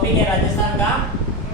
Topic है राजस्थान का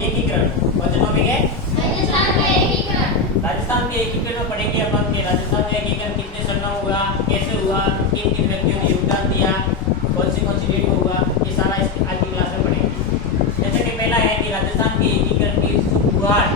एकीकरण। कौन सा टॉपिक है? राजस्थान का एकीकरण। राजस्थान के एकीकरण में पढ़ेंगे अपन कि राजस्थान का एकीकरण कितने सन में हुआ, कैसे हुआ, किन किन व्यक्तियों ने योगदान दिया, कौन सी डेट में हुआ, ये सारा इस आज की क्लास में पढ़ेंगे। जैसे कि पहला है कि राजस्थान के एकीकरण की शुरुआत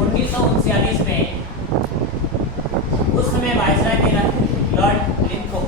1939 में उस समय वायसराय थे लॉर्ड लिंथगो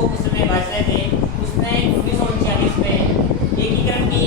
उस समय वायसराय थे। उसने 1939 में एकीकरण की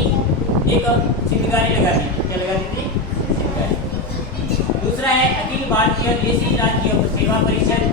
एक चिंगारी लगा दी। क्या लगा दी थी? चिंगारी। दूसरा है अखिल भारतीय देशी राज्य सेवा परिषद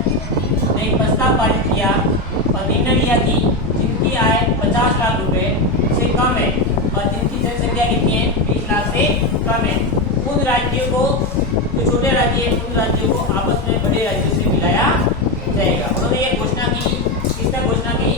ने एक प्रस्ताव पारित किया और निर्णय लिया कि जिनकी आय 50 लाख रुपए से कम है और जिनकी जनसंख्या कितनी है 20 लाख से कम है, उन राज्यों को, जो छोटे राज्य है उन राज्यों को आपस में बड़े राज्यों से मिलाया जाएगा। उन्होंने ये घोषणा की। किसने घोषणा की?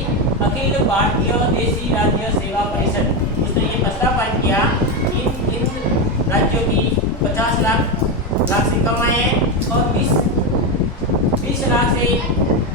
अखिल भारतीय देशी राज्य सेवा परिषद। उसने ये प्रस्ताव पारित किया इन राज्यों की 50 लाख से कम आय है और 20 लाख से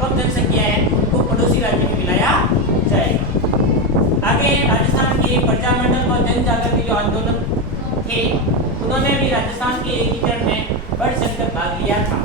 कम जनसंख्या है, उनको पड़ोसी राज्यों में मिलाया जाएगा। आगे राजस्थान के प्रजामंडल और जन जागृति जो आंदोलन थे, उन्होंने भी राजस्थान के एकीकरण में बढ़ चढ़कर भाग लिया था।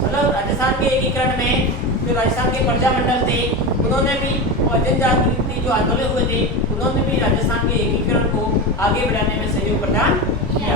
मतलब राजस्थान के एकीकरण में जो राजस्थान के प्रजामंडल थे, उन्होंने भी और जन जागृति जो आंदोलन हुए थे, उन्होंने भी राजस्थान के एकीकरण को आगे बढ़ाने में सहयोग प्रदान किया।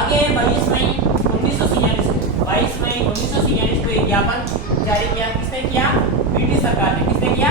आगे 22 मई 1946 को एक ज्ञापन जारी किया। किसने किया? ब्रिटिश सरकार ने। किसने किया?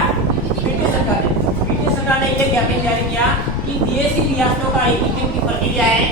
ब्रिटिश सरकार ने। ब्रिटिश सरकार ने यह ज्ञापन जारी किया कि देशी रियासतों का एकीकरण की प्रक्रिया है,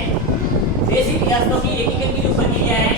देशी रियासतों की एकीकरण की जो प्रक्रिया है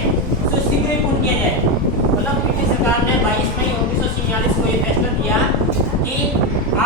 उसे शीघ्र पूर्ण किया जाए। मतलब ब्रिटिश सरकार ने 22 मई 1946 को यह फैसला किया कि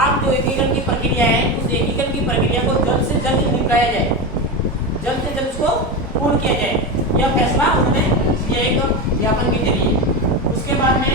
आप जो एकीकरण की प्रक्रिया है उस एकीकरण की प्रक्रिया को जल्द से जल्द निपटाया जाए, जल्द से जल्द उसको पूर्ण किया जाए। यह फैसला उन्होंने किया एक ज्ञापन के जरिए। उसके बाद में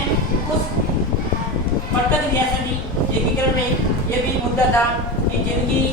उस प्रत्येक रियासती एकीकरण में यह भी मुद्दा था कि जिनकी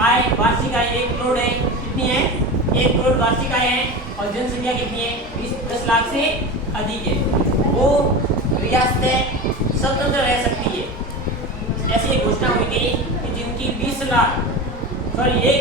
आय वार्षिक आय 1 करोड़ है, कितनी है? 1 करोड़ वार्षिक आय है और जनसंख्या कितनी है? 10 लाख से अधिक है, वो रियासतें स्वतंत्र रह सकती है। ऐसी एक घोषणा हुई थी कि जिनकी 1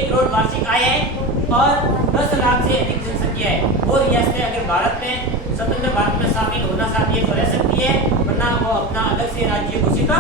करोड़ वार्षिक आय है और 10 लाख से अधिक जनसंख्या है, वो रियासतें अगर भारत में स्वतंत्र भारत में शामिल होना चाहती है तो रह सकती है, वरना वो अपना अलग से राज्य घोषित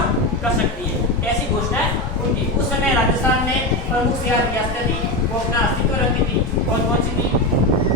कर सकती है। ऐसी घोषणा उनकी। उस समय राजस्थान में प्रमुख सियाह रियासतें थी, वो अपना अस्तित्व रखती थी। कौन सी थी?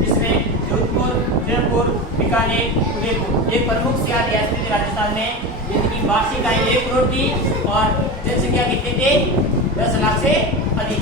जिसमें जोधपुर, जयपुर, बीकानेर, उदयपुर, ये प्रमुख सियाह रियासतें थी राजस्थान में, जिनकी वार्षिक आय 1 करोड़ थी और जनसंख्या कितनी थी? 10 लाख से अधिक।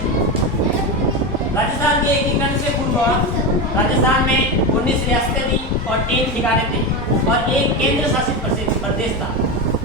राजस्थान के एकीकरण से पूर्व राजस्थान में 19 रियासतें थी और 3 ठिकाने थे और एक केंद्र शासित प्रदेश था।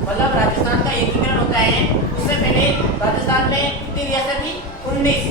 मतलब राजस्थान का एकीकरण होता है उससे पहले राजस्थान में कितनी रियासत थी? 19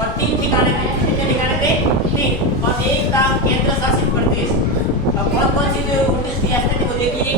और 3 ठिकाने थे। कितने ठिकाने थे? 3 और एक था केंद्र शासित प्रदेश। अब कौन सी जो 19 रियासतें थी वो देखिए,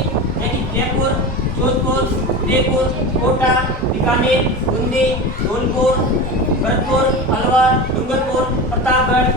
जयपुर, जोधपुर, उदयपुर, कोटा, बीकानेर, बूंदी, धौलपुर, भरतपुर, अलवर, डूंगरपुर, प्रतापगढ़,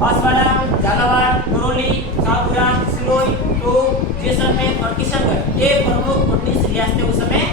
बांसवाड़ा, झालावाड़, करौली, कांगड़ा, सिरोही, टोंक, जैसलमेर और किशनगढ़, ये प्रमुख 19 रियासतें उस समय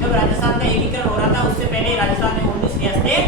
जब राजस्थान का एकीकरण हो रहा था उससे पहले राजस्थान में 19 रियासतें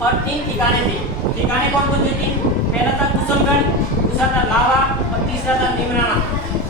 और 3 ठिकाने थे। ठिकाने कौन कौन से थे? पहला था कुशलगढ़, दूसरा था लावा और तीसरा था निमराना।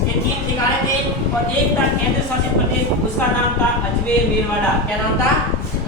ये 3 ठिकाने थे और एक था केंद्र शासित प्रदेश, उसका नाम था अजमेर मेरवाड़ा। क्या नाम था?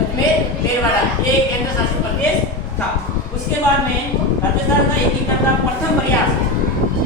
अजमेर मेरवाड़ा। ये केंद्र शासित प्रदेश था। उसके बाद में राजस्थान का एकीकरण का प्रथम प्रयास,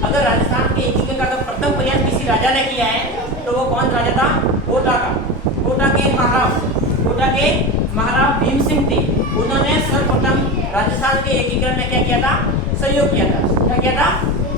अगर राजस्थान के एकीकरण का प्रथम प्रयास किसी राजा ने किया है तो वो कौन राजा था? कोटा का। कोटा के महाराव भीम सिंह थे। उन्होंने सर्वप्रथम राजस्थान के एकीकरण में क्या किया था? सहयोग किया था। क्या किया था?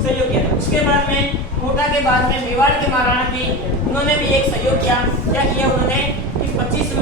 सहयोग किया था। उसके बाद में कोटा के बाद में मेवाड़ के महाराणा थे, उन्होंने भी एक सहयोग किया। क्या किया उन्होंने कि 25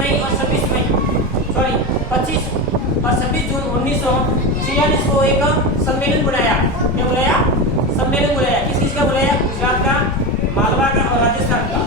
और 26 जून 1946 को एक सम्मेलन बुलाया। क्या बुलाया? सम्मेलन बुलाया। किस चीज का बुलाया? गुजरात का, मालवा का और राजस्थान का।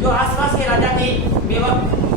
जो आसपास के राजा थे,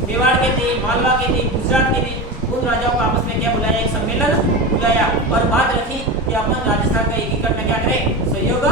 मेवाड़ के थे, मालवा के थे, गुजरात के थे, उन राजाओं को आपस में क्या बुलाया? एक सम्मेलन बुलाया और बात रखी कि अपन राजस्थान का एकीकरण में क्या करें? सहयोग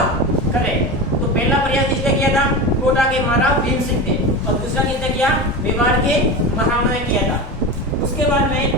करें। तो पहला प्रयास किसने किया था? कोटा के महाराव भीम सिंह थे और दूसरा किसने किया? मेवाड़ के महाराणा ने किया था। उसके बाद में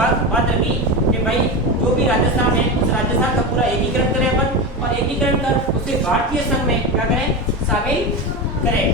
बात रखी कि भाई जो भी राजस्थान है उस राजस्थान का पूरा एकीकरण करें अपन, और एकीकरण कर उसे भारतीय संघ में क्या करें, शामिल करें।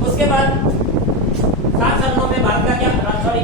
उसके बाद 7 चरणों में भारत का क्या, सॉरी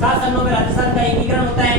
7 चरणों में राजस्थान का एकीकरण होता है।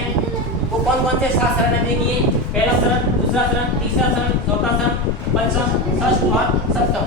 वो कौन कौन से 7 चरण है देखिए, पहला चरण, दूसरा चरण, तीसरा चरण, चौथा चरण, पंचम, षष्ठ और सप्तम।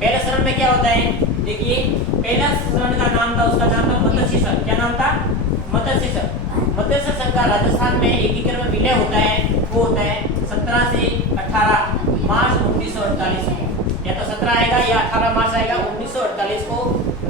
पहले चरण में क्या होता है देखिए, पहला चरण का नाम था, उसका नाम था मत्स्य संघ। क्या नाम था, मत्स्य संघ। मत्स्य संघ का राजस्थान में एकीकरण में विलय होता है, वो होता है 17 से 18 मार्च 1948 को, या तो 17 आएगा या 18 मार्च आएगा 1948 को।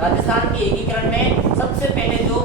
राजस्थान के एकीकरण में सबसे पहले जो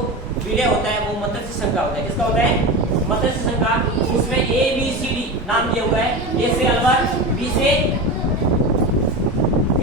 विलय होता है वो मत्स्य संघ का होता है। किसका होता है, मत्स्य संघ का। उसमें ABCD नाम दिया हुआ है, A से अलवर, B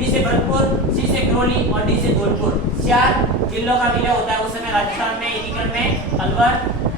से भरतपुर, C से करौली और D से धौलपुर। 4 जिलों का विलय होता है उस समय राजस्थान में एकीकरण में, अलवर,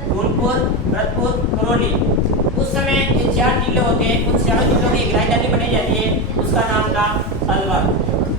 धौलपुर, भरतपुर, करौली। उस समय ये 4 जिले होते हैं, उन 4 जिलों की एक राजधानी बनाई जाती है, उसका नाम था अलवर।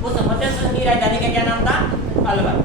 उस मत्स्य संघ की राजधानी का क्या नाम था, अलवर।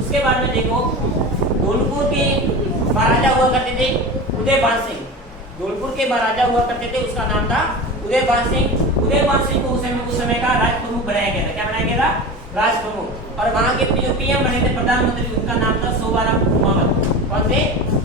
उसके बाद में देखो, धौलपुर के महाराजा हुआ करते थे उदयभान सिंह। धौलपुर के महाराजा हुआ करते थे, उसका नाम था उदयभान सिंह। उदयभान सिंह को उस समय का राज प्रमुख बनाया गया था। क्या बनाया गया था, राज प्रमुख। और वहां के जो PM बने थे, प्रधानमंत्री, उनका नाम था शोभाराम कुंभावत। कौन थे,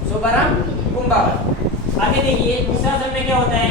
शोभाराम कुंभावत। आगे देखिए, दूसरा संघ में क्या होता है,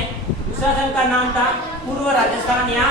दूसरा संघ का नाम था पूर्व राजस्थान या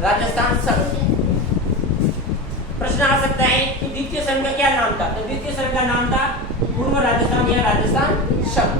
राजस्थान संघ। प्रश्न आ सकता है कि द्वितीय संघ का क्या नाम था, तो द्वितीय संघ का नाम था पूर्व राजस्थान या राजस्थान संघ।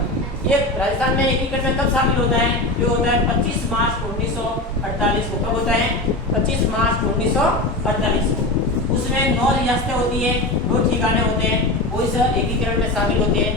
ये राजस्थान में एकीकरण में कब शामिल होता है, जो होता है 25 मार्च 1948 को। कब होता है, 25 मार्च 1948 को। उसमें 9 रियासतें होती है, 2 ठिकाने होते हैं, वो इस एकीकरण में शामिल होते हैं।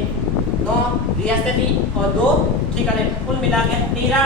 9 रियासतें थी और 2 ठिकाने, कुल मिलाकर 13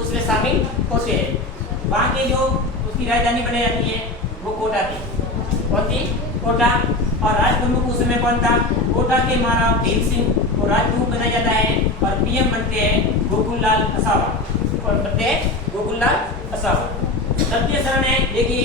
उसमें शामिल होते हैं। वहाँ के जो उसकी राजधानी बनी जाती है वो कोटा थी। कौन थी, कोटा। और राज प्रमुख उस समय कौन था, कोटा के महाराव भीम सिंह को राज प्रमुख बनाया जाता है, और PM बनते हैं गोकुललाल असावा। कौन बनते हैं, गोकुललाल असावा। तृतीय शरण है, देखिए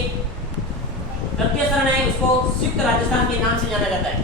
तृतीय शरण है, उसको संयुक्त राजस्थान के नाम से जाना जाता है।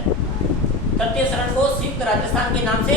तृतीय शरण को संयुक्त राजस्थान के नाम से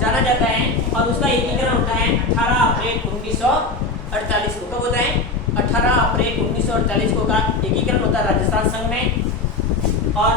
जाना जाता है, और उसका एकीकरण होता है 18 अप्रैल 1948 को। कब होता है, 18 अप्रैल 1948 को का एकीकरण होता है राजस्थान संघ में। और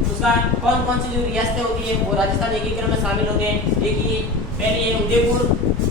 उसका कौन कौन सी जो रियासतें होती है वो राजस्थान एकीकरण में शामिल होते हैं। देखिए, पहले है उदयपुर,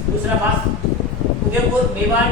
दूसरा उदयपुर मेवाड़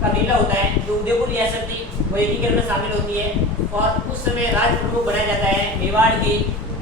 का विलय होता है। जो उदयपुर रियासत थी वो एकीकरण में शामिल होती है, और उस समय राज प्रमुख बनाया जाता है मेवाड़ के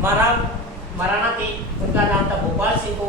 महाराणा थे, उनका नाम था भोपाल सिंह को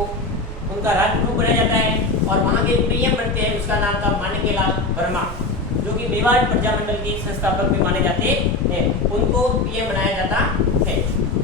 उनका राज प्रमुख बनाया जाता है। और वहाँ के PM बनते हैं, उसका नाम था माणिक्यलाल वर्मा, जो कि मेवाड़ प्रजामंडल के संस्थापक भी माने जाते हैं, उनको PM बनाया जाता है।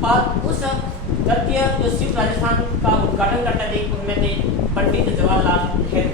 और उस तृतीय जो संयुक्त राजस्थान का उद्घाटन करते थे उनमें थे पंडित जवाहरलाल नेहरू,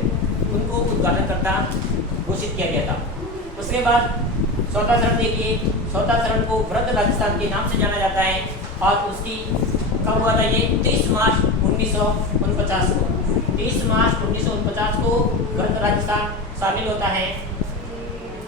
उनको उद्घाटनकर्ता घोषित किया गया था। उसके बाद चौथा चरण देखिए, चौथा चरण को वृद्ध राजस्थान के नाम से जाना जाता है, और उसकी कब हुआ था ये, 23 मार्च 1949 को। 23 मार्च 1949 को वृद्ध राजस्थान शामिल होता है।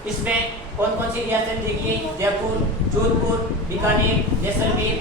इसमें कौन कौन सी रियासतें देखिए, जयपुर, जोधपुर, बीकानेर, जैसलमेर,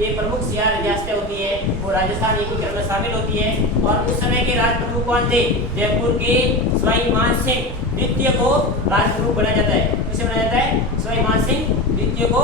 ये प्रमुख 4 रियासतें होती है, वो राजस्थान एकीकरण में शामिल होती है। और उस समय के राज प्रमुख कौन थे, जयपुर के सवाई मान सिंह द्वितीय को राज प्रमुख बनाया जाता है। किसे बनाया जाता है, सवाई मान सिंह द्वितीय को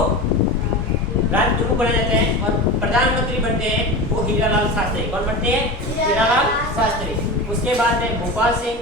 राज प्रमुख बनाया जाता है। और प्रधानमंत्री बनते हैं वो हीरालाल शास्त्री। कौन बनते हैं, हीरालाल शास्त्री। उसके बाद में भोपाल सिंह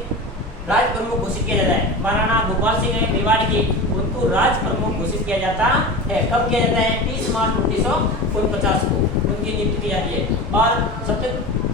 राज प्रमुख घोषित किया जाता है। महाराणा भोपाल सिंह है मेवाड़ के, उनको राज प्रमुख घोषित किया जाता है। कब किया जाता है, 30 मार्च 1949 को उनकी नियुक्ति की जाती है। और सबसे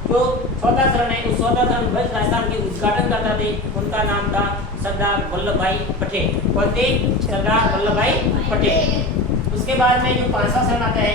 जो चौथा चरण है, उस चौथा चरण वृद्ध राजस्थान के उद्घाटन करता थे, उनका नाम था सरदार वल्लभ भाई पटेल। कौन थे, सरदार वल्लभ भाई पटेल। उसके बाद में जो 5वां चरण आता है,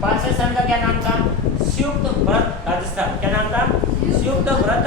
5वें चरण का क्या नाम था, संयुक्त वृद्ध राजस्थान। क्या नाम था, संयुक्त वृद्ध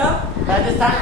राजस्थान।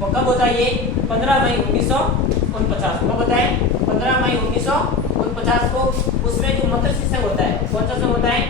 वो कब होता है, ये 15 मई 1949 कब होता है, 15 मई 1949 को। उसमें जो मत्स्य संघ होता है, कौन सा संघ होता है,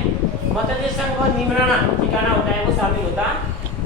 मत्स्य संघ और निमराना ठिकाना होता है वो शामिल होता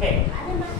है।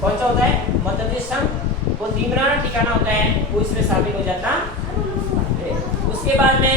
कौन सा होता है, मत्स्य संघ और निमराना ठिकाना होता है वो इसमें शामिल हो जाता है। उसके बाद में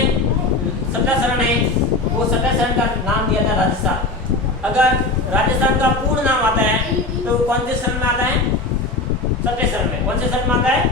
7वां चरण है, वो 7वां चरण का नाम दिया था राजस्थान। अगर राजस्थान का पूर्ण नाम आता है तो कौन से शरण में आता है? छठे शरण में। कौन से शरण में आता है?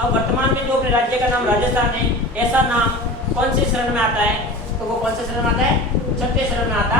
अब वर्तमान में जो अपने राज्य का नाम राजस्थान है, ऐसा नाम कौन से शरण में आता है? तो वो कौन से शरण में आता है? छठे शरण में आता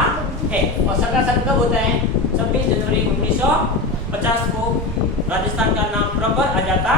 है। और सकाशन कब होता है? 26 जनवरी 1950 को राजस्थान का नाम प्रॉपर आ जाता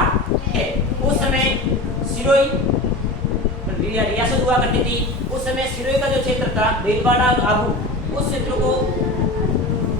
है। उस समय सिरोही रियासत हुआ करती थी। उस समय सिरोही का जो क्षेत्र था, भीलवाड़ा, आबू, उस क्षेत्र को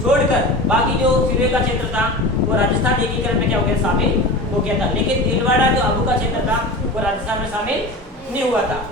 छोड़कर बाकी जो सिरोही का क्षेत्र था वो राजस्थान एकीकरण में क्या हो गया? शामिल हो गया था। लेकिन भीलवाड़ा जो आबू का क्षेत्र था वो राजस्थान में शामिल नहीं हुआ था।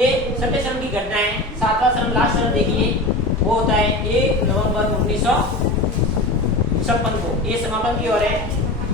ये छठे शरण की घटना है। सातवां शरण, लास्ट शरण देखिए, वो होता है 1 नवंबर 1956 को। ये समापन की ओर है।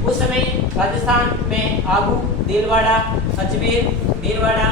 उस समय राजस्थान में आबू, देलवाड़ा, अजमेर, भीलवाड़ा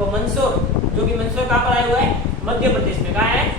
और मंदसौर, जो कि मंदसौर कहाँ पर आया हुआ है? मध्य प्रदेश में। कहाँ है?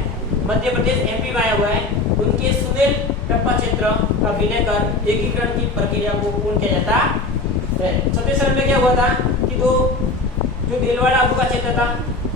मध्य प्रदेश, एमपी में आया हुआ है। उनके सुनेल टप्पा क्षेत्र का विलय कर एकीकरण की प्रक्रिया को पूर्ण किया जाता है। छठे शरण में क्या हुआ था कि जो भीलवाड़ा आबू का क्षेत्र था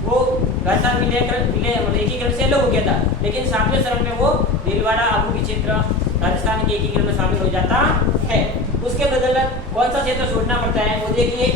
वो राजस्थान एकीकरण से अलग हो गया था। लेकिन सातवें शरण में वो भीलवाड़ा आबू की क्षेत्र राजस्थान के एकीकरण में शामिल हो जाता है। उसके बदले कौन सा क्षेत्र छोड़ना पड़ता है? वो देखिए,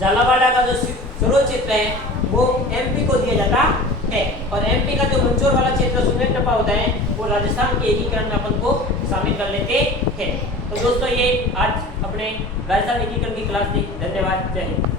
झालावाड़ का जो सरोज क्षेत्र है वो एमपी को दिया जाता है और एमपी का जो मंदसौर वाला क्षेत्र सुनेल टप्पा होता है वो राजस्थान के एकीकरण में अपन को शामिल कर लेते हैं। तो दोस्तों, ये आज अपने राजस्थान एकीकरण की क्लास थी। धन्यवाद। जय हिंद।